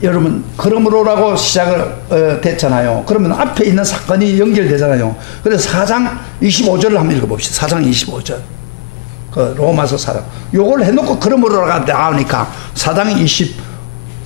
여러분, 그러므로라고 시작을 됐잖아요. 그러면 앞에 있는 사건이 연결되잖아요. 그래서 4장 25절을 한번 읽어봅시다. 4장 25절. 그 로마서 4장. 요걸 해놓고 그러므로가 나오니까 4장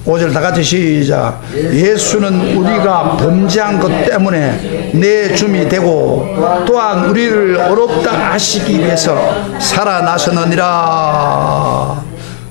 25절 다 같이 시작. 예수는 우리가 범죄한 것 때문에 내 줌이 되고 또한 우리를 어렵다 하시기 위해서 살아나셨느니라.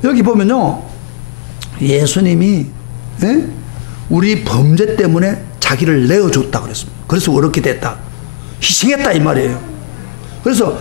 여기 보면요, 예수님이 우리 범죄 때문에 자기를 내어줬다 그랬습니다. 그래서 어렵게 됐다, 희생했다 이 말이에요. 그래서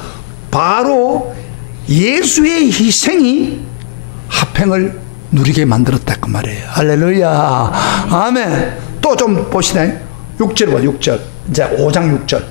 바로 예수의 희생이 화평을 누리게 만들었다 그 말이에요. 할렐루야. 아멘. 또 좀 봅시다. 6절 봐. 6절. 이제 5장 6절.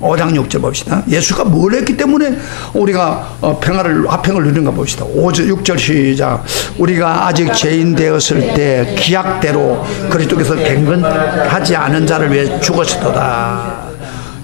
5장 6절 봅시다. 예수가 뭘 했기 때문에 우리가 화평을 누리는가 봅시다. 6절 시작. 우리가 아직 죄인 되었을 때 기약대로 그리스도께서 갱건하지 않은 자를 위해 죽으셨도다.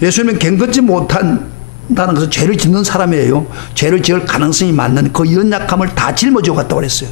예수님은 갱건지 못한다는 것은 죄를 짓는 사람이에요. 죄를 지을 가능성이 많는 그 연약함을 다 짊어지고 갔다고 그랬어요.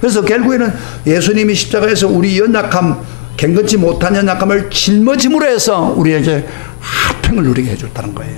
그래서 결국에는 예수님이 십자가에서 우리 연약함, 갱건치 못한 연약함을 짊어짐으로 해서 우리에게 화평을 누리게 해줬다는 거예요.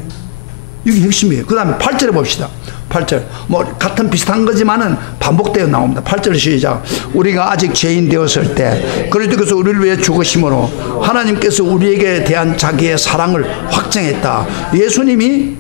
이게 핵심이에요. 그 다음에 8절에 봅시다. 8절. 뭐 같은 비슷한 거지만은 반복되어 나옵니다. 8절 시작. 우리가 아직 죄인 되었을 때 그리스도께서 우리를 위해 죽으심으로 하나님께서 우리에게 대한 자기의 사랑을 확증했다. 예수님이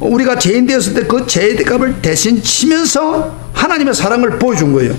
우리가 죄인 되었을 때 그 죄의 값을 대신 치면서 하나님의 사랑을 보여준 거예요.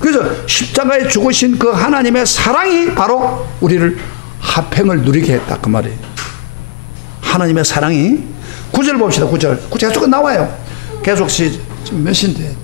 그래서 십자가에 죽으신 그 하나님의 사랑이 바로 우리를 화평을 누리게 했다 그 말이에요. 하나님의 사랑이. 9절 봅시다. 9절 계속 나와요. 계속 몇 시인데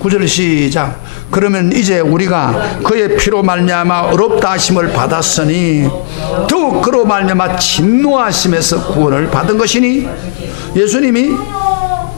9절 시작. 그러면 이제 우리가 그의 피로 말미암아 어렵다 하심을 받았으니 더욱 그로 말미암아 진노하심에서 구원을 받은 것이니. 예수님이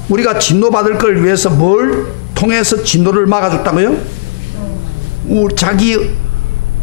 우리가 진노받을 걸 위해서 뭘 통해서 진노를 막아줬다고요? 자기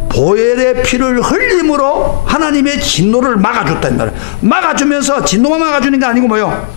보혈의 피를 흘림으로 하나님의 진노를 막아줬다는 말이에요. 막아주면서 진노만 막아주는 게 아니고 뭐요?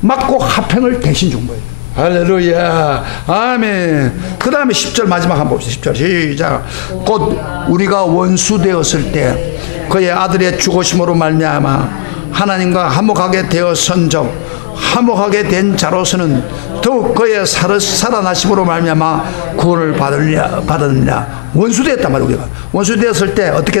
막고 화평을 대신 준 거예요. 할렐루야. 아멘. 그 다음에 10절 마지막 한번 봅시다. 10절 시작. 곧 우리가 원수 되었을 때 그의 아들의 죽으심으로 말미암아 하나님과 화목하게 되었은즉 화목하게 된 자로서는 더욱 그의 살아나심으로 말미암아 구원을 받느냐. 원수 되었단 말이에요. 우리가 원수 되었을 때 어떻게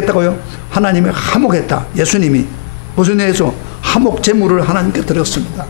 했다고요? 하나님이 화목했다. 예수님이 무슨 일에서 화목 제물을 하나님께 드렸습니다.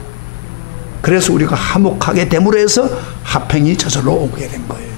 그래서 우리가 화목하게 됨으로 해서 화평이 저절로 오게 된 거예요.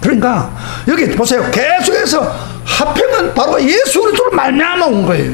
그러니까 여기 보세요. 계속해서 화평은 바로 예수 그리스도로 말미암아 온 거예요.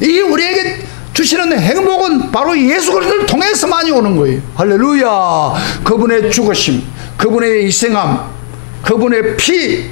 이게 우리에게 주시는 행복은 바로 예수 그리스도를 통해서만이 오는 거예요. 할렐루야. 그분의 죽으심, 그분의 희생함, 그분의 피,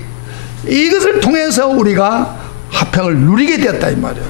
이것을 통해서 우리가 화평을 누리게 되었다 이 말이에요.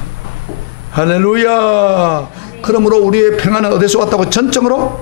할렐루야. 그러므로 우리의 평안은 어디서 왔다고? 전적으로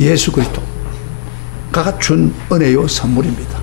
예수 그리스도. 그가 준 은혜요 선물입니다.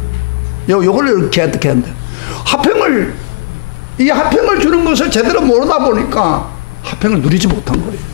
요걸 어떻게 한다. 이 화평을 주는 것을 제대로 모르다 보니까 화평을 누리지 못한 거예요.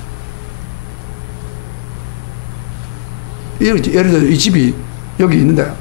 예를 들어 이 집이 여기 있는데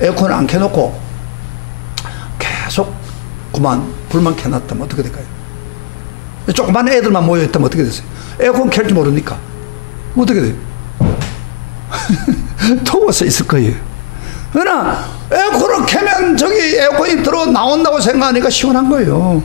에어컨을 안 켜놓고 계속 그만 불만 켜놨다면 어떻게 될까요? 조그만 애들만 모여있다면 어떻게 됐어요? 에어컨 켤 줄 모르니까 어떻게 돼요? 더워서 있을 거예요. 그러나 에어컨을 켜면 저기 에어컨이 들어 나온다고 생각하니까 시원한 거예요.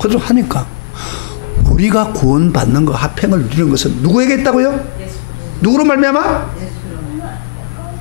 그래서 하니까 우리가 구원받는 거, 화평을 누리는 것은 누구에게 있다고요? 누구로 말미암아?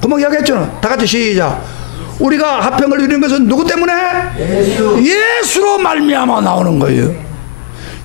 금방 이야기했죠. 다 같이 시작. 우리가 화평을 누리는 것은 누구 때문에? 예수로 말미암아 나오는 거예요.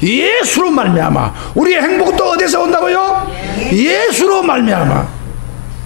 예수로 말미암아. 우리의 행복도 어디서 온다고요? 예수로 말미암아.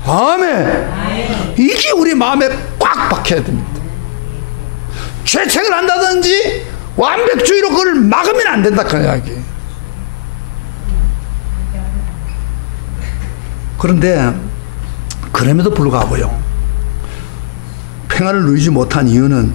아멘. 이게 우리 마음에 꽉 박혀야 됩니다. 죄책을 한다든지 완벽주의로 그걸 막으면 안 된다 그 이야기. 그런데 그럼에도 불구하고요, 평안을 누리지 못한 이유는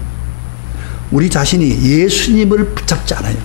우리 자신이 예수님을 붙잡지 않아요.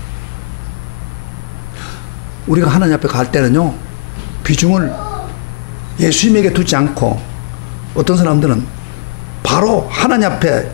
우리가 하나님 앞에 갈 때는요, 비중을 예수님에게 두지 않고 어떤 사람들은 바로 하나님 앞에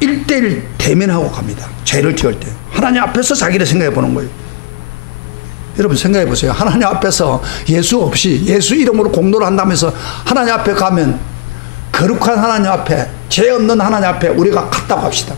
1대1 대면하고 갑니다. 죄를 지을 때 하나님 앞에서 자기를 생각해 보는 거예요. 여러분 생각해 보세요. 하나님 앞에서 예수 없이 예수 이름으로 공로를 한다면서 하나님 앞에 가면, 거룩한 하나님 앞에, 죄 없는 하나님 앞에 우리가 갔다고 합시다.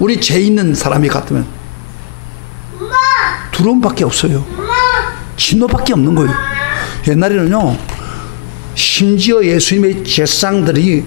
우리 죄 있는 사람이 같으면 두려움밖에 없어요. 진노밖에 없는 거예요. 옛날에는요, 심지어 예수님의 제사장들이,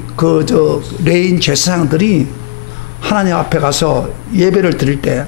레인 제사장들이 하나님 앞에 가서 예배를 드릴 때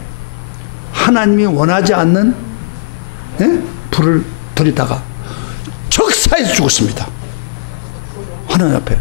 하나님이 원하지 않는 불을 들이다가 적사해서 죽었습니다. 하나님 앞에.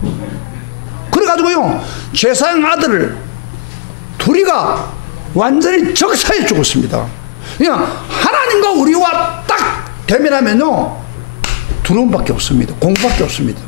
그래가지고요, 제사장 아들을 둘이가 완전히 적사해 죽었습니다. 그냥 하나님과 우리와 딱 대면하면요, 두려움밖에 없습니다. 공부밖에 없습니다.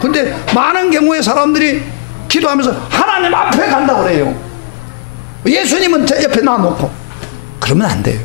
근데 많은 경우에 사람들이 기도하면서 하나님 앞에 간다고 그래요. 예수님은 제 옆에 놔놓고. 그러면 안 돼요.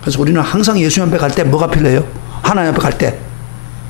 그래서 우리는 항상 예수님 앞에 갈 때 뭐가 필요해요? 하나님 앞에 갈 때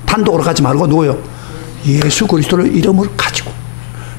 단독으로 가지 말고 누구요? 예수 그리스도를 이름을 가지고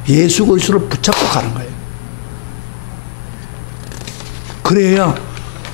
예수 그리스도를 붙잡고 가는 거예요. 그래야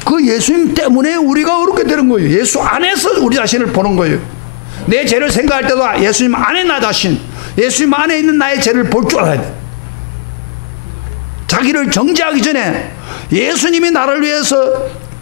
그 예수님 때문에 우리가 어렵게 되는 거예요. 예수 안에서 우리 자신을 보는 거예요. 내 죄를 생각할 때도 예수님 안에 나 자신, 예수님 안에 있는 나의 죄를 볼 줄 알아야 돼. 자기를 정죄하기 전에 예수님이 나를 위해서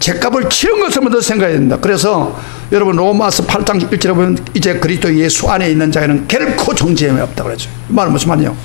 죄값을 치른 것을 먼저 생각해야 된다. 그래서 여러분 로마서 8장 1절에 보면 이제 그리스도 예수 안에 있는 자에는 결코 정죄함이 없다 그러죠. 이 말은 무슨 말이에요?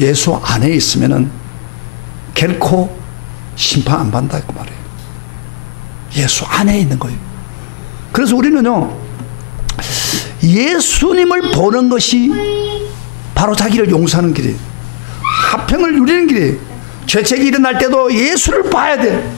예수 안에 있으면은 결코 심판 안 받는다 그 말이에요. 예수 안에 있는 거예요. 그래서 우리는요, 예수님을 보는 것이 바로 자기를 용서하는 길이에요. 화평을 누리는 길이에요. 죄책이 일어날 때도 예수를 봐야 돼.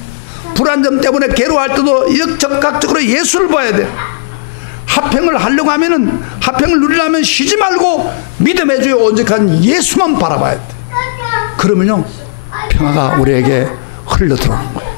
불안점 때문에 괴로워할 때도 적극적으로 예수를 봐야 돼. 화평을 하려고 하면은, 화평을 누리려면 쉬지 말고 믿음의 주요 온전한 예수만 바라봐야 돼. 그러면요, 평화가 우리에게 흘러 들어오는 거예요.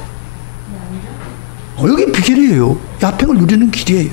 여기 비결이에요. 화평을 누리는 길이에요.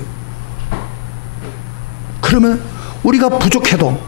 그러면 우리가 부족해도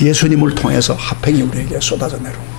예수님을 통해서 화평이 우리에게 쏟아져 내려오는 거예요.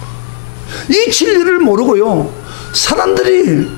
이 진리를 모르고요, 사람들이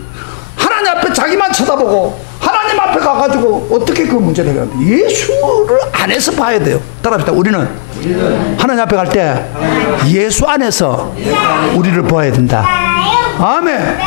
하나님 앞에 자기만 쳐다보고 하나님 앞에 가가지고 어떻게 그 문제를 해결하는데, 예수를 안에서 봐야 돼요. 따라합시다. 우리는 하나님 앞에 갈 때 예수 안에서 우리를 보아야 된다. 아멘.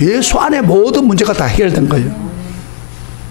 예수 안에 모든 문제가 다 해결된 거예요.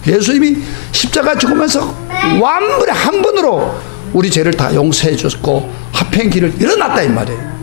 예수님이 십자가 죽으면서 완전히 한 번으로 우리 죄를 다 용서해 줬고 화평의 길을 일어났다 이 말이에요.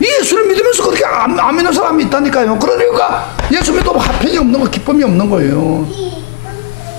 예수를 믿으면서 그렇게 안 믿는 사람이 있다니까요. 그러니까 예수 믿어도 화평이 없는 거, 기쁨이 없는 거예요.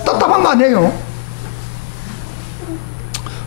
답답한 거 아니에요.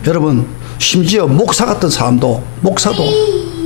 여러분, 심지어 목사 같은 사람도, 목사도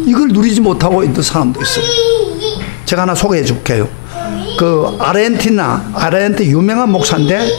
이걸 누리지 못하고 있는 사람도 있어요. 제가 하나 소개해 줄게요. 그 아르헨티나 유명한 목사인데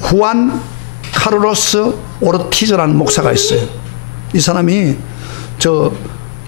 후안 카르로스 오르티즈라는 목사가 있어요. 이 사람이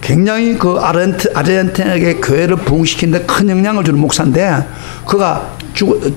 굉장히 그 아르헨티나의 교회를 부흥시키는 데 큰 영향을 주는 목사인데, 그가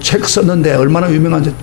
책 썼는데 얼마나 유명한지,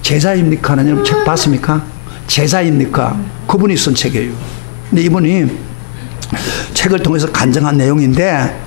제자입니까? 하는 책 봤습니까? 제자입니까? 그분이 쓴 책이에요. 근데 이분이 책을 통해서 간증한 내용인데,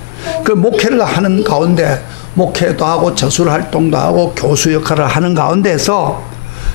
그 목회를 하는 가운데, 목회도 하고 저술 활동도 하고 교수 역할을 하는 가운데서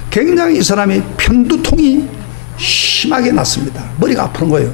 굉장히 이 사람이 편두통이 심하게 났습니다. 머리가 아픈 거예요.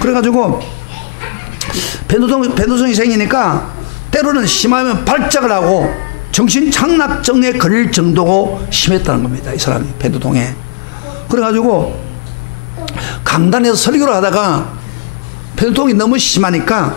그래가지고 편두통이 생기니까 때로는 심하면 발작을 하고 정신착락증에 걸릴 정도고 심했다는 겁니다. 이 사람이 편두통에. 그래가지고 강단에서 설교를 하다가 편두통이 너무 심하니까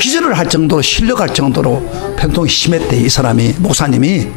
기절을 할 정도로, 실려갈 정도로 편두통이 심했대, 이 사람이, 목사님이.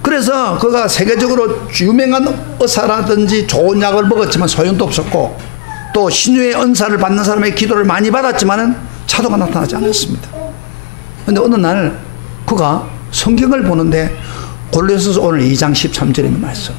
그래서 그가 세계적으로 유명한 의사라든지 좋은 약을 먹었지만 소용도 없었고, 또 신유의 은사를 받는 사람의 기도를 많이 받았지만은 차도가 나타나지 않았습니다. 그런데 어느 날 그가 성경을 보는데 골로새서 오늘 2장 13절에 있는 말씀,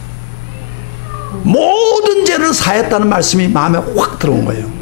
모든 죄를 사했다는 말씀이 마음에 확 들어온 거예요.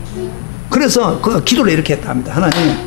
그래서 그가 기도를 이렇게 했다 합니다. 하나님,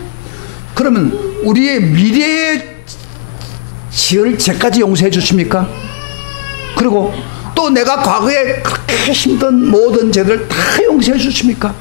그러면 우리의 미래에 지을 죄까지 용서해 주십니까? 그리고 또 내가 과거에 그렇게 힘든 모든 죄를 다 용서해 주십니까?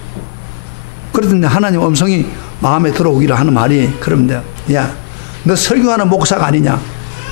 그러더니 하나님 음성이 마음에 들어오기를 하는 말이, 그러면 야, 너 설교하는 목사가 아니냐?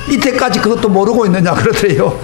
이때까지 그것도 모르고 있느냐? 그러더래요.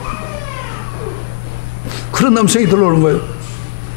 그런 음성이 들어오는 거예요.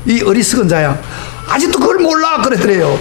이 어리석은 자야, 아직도 그걸 몰라? 그러더래요.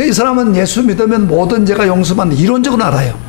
이 사람은 예수 믿으면 모든 죄가 용서받는 이론적으로 알아요.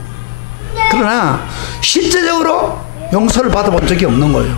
그러나 실제적으로 용서를 받아본 적이 없는 거예요.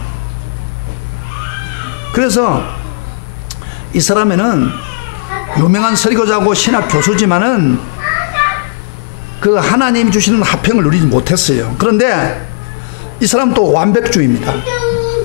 그래서 이 사람에는 유명한 설교자고 신학 교수지만은 그 하나님이 주시는 화평을 누리지 못했어요. 그런데 이 사람 또 완벽주의입니다.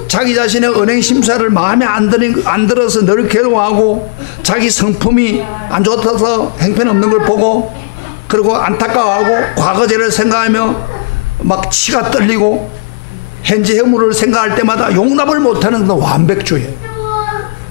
자기 자신의 은행 심사를 마음에 안 들어서 늘 괴로워하고, 자기 성품이 안 좋아서 행편없는 걸 보고, 그리고 안타까워하고 과거죄를 생각하며 막 치가 떨리고, 현재 허물을 생각할 때마다 용납을 못하는 완벽주의예요.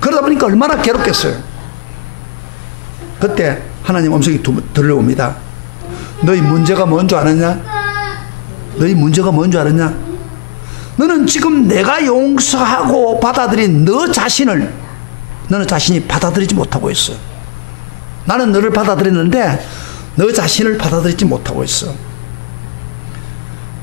그러다 보니까 얼마나 괴롭겠어요. 그때 하나님 음성이 들려옵니다. 너희 문제가 뭔 줄 알았냐? 너희 문제가 뭔 줄 알았냐? 너는 지금 내가 용서하고 받아들인 너 자신을, 너는 자신이 받아들이지 못하고 있어. 나는 너를 받아들였는데 너 자신을 받아들이지 못하고 있어.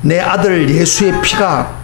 내 아들 예수의 피가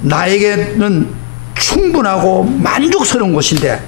나에게는 충분하고 만족스러운 것인데,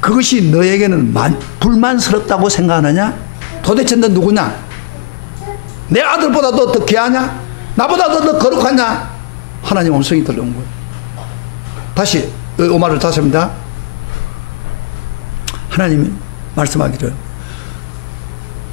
그것이 너에게는 불만스럽다고 생각하느냐? 도대체 너 누구냐? 내 아들보다도 더 귀하냐? 나보다도 더 거룩하냐? 하나님 음성이 들려온 거예요. 다시 이 말을 다시 합니다. 하나님이 말씀하기를,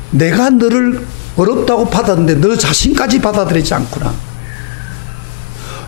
내가 너를 어렵다고 받았는데 너 자신까지 받아들이지 않구나.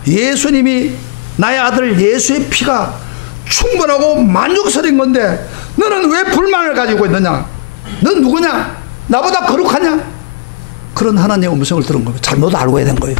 예수님이, 나의 아들 예수의 피가 충분하고 만족스러운 건데 너는 왜 불만을 가지고 있느냐? 넌 누구냐? 나보다 거룩하냐? 그런 하나님의 음성을 들은 거예요. 잘못 알고 해야 된 거예요.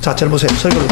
자, 잘 보세요. 설교를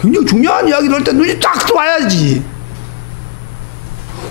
굉장히 중요한 이야기를 할 때 눈이 딱 들어와야지.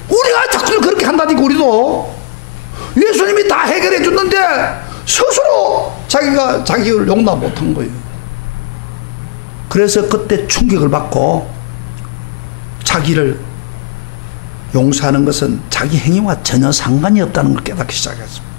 우리가 자꾸 그렇게 한다니까. 우리도 예수님이 다 해결해 줬는데 스스로 자기가 자기를 용납 못한 거예요. 그래서 그때 충격을 받고 자기를 용서하는 것은 자기 행위와 전혀 상관이 없다는 걸 깨닫기 시작했습니다.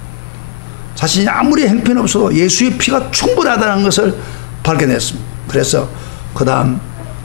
자신이 아무리 행편이 없어도 예수의 피가 충분하다는 것을 발견했습니다. 그래서 그 다음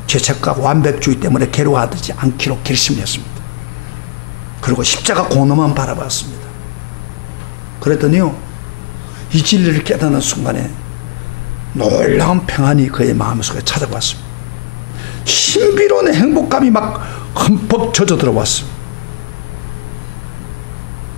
죄책과 완벽주의 때문에 괴로워하지 않기로 결심했습니다. 그리고 십자가 공로만 바라봤습니다. 그랬더니요, 이 진리를 깨닫는 순간에 놀라운 평안이 그의 마음속에 찾아왔습니다. 신비로운 행복감이 막 흠뻑 젖어 들어왔습니다.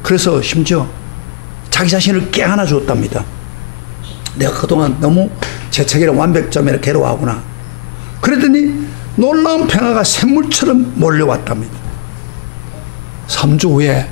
그래서 심지어 자기 자신을 깨하나 주었답니다. 내가 그동안 너무 죄책이랑 완벽점에 괴로워하구나. 그랬더니 놀라운 평화가 샘물처럼 몰려왔답니다. 3주 후에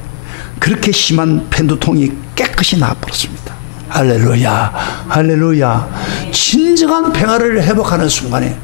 그렇게 심한 편두통이 깨끗이 나아버렸습니다. 할렐루야, 할렐루야. 진정한 평화를 회복하는 순간에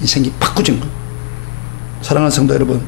인생이 바꾸진 거예요. 사랑하는 성도 여러분,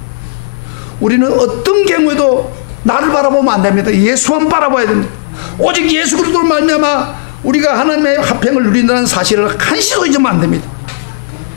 우리는 어떤 경우에도 나를 바라보면 안 됩니다. 예수만 바라봐야 됩니다. 오직 예수 그리스도로 말미암아 우리가 하나님의 화평을 누린다는 사실을 한시도 잊으면 안 됩니다.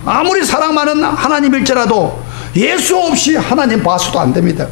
아무리 사랑 많은 하나님일지라도 예수 없이 하나님 봐서도 안 됩니다.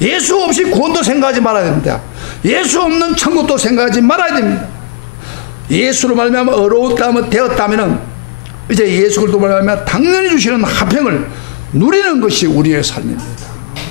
예수 없이 구원도 생각하지 말아야 됩니다. 예수 없는 천국도 생각하지 말아야 됩니다. 예수로 말미암아 어려웠다면 되었다면은 이제 예수 그리스도로 말미암아 당연히 주시는 화평을 누리는 것이 우리의 삶입니다.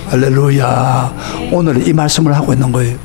할렐루야. 오늘 이 말씀을 하고 있는 거예요.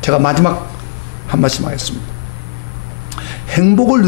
제가 마지막 한 말씀 하겠습니다. 행복을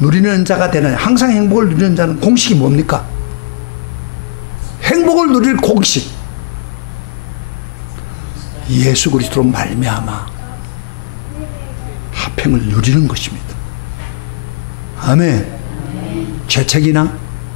누리는 자가 되는, 항상 행복을 누리는 자는 공식이 뭡니까? 행복을 누릴 공식, 예수 그리스도로 말미암아 화평을 누리는 것입니다. 아멘. 죄책이나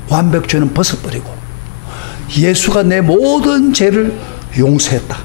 완벽죄는 벗어버리고 예수가 내 모든 죄를 용서했다.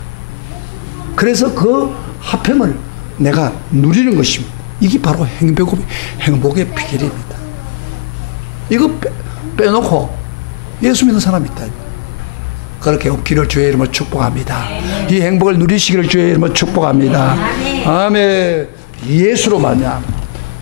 그래서 그 화평을 내가 누리는 것입니다. 이게 바로 행복의 비결입니다. 이거 빼놓고 예수 믿는 사람이 있다. 그렇게 없기를 주의 이름으로 축복합니다. 이 행복을 누리시기를 주의 이름으로 축복합니다. 아멘. 예수로 말미암아.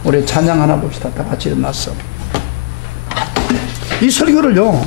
우리 찬양 하나 봅시다. 다 같이 일어났어. 이 설교를요,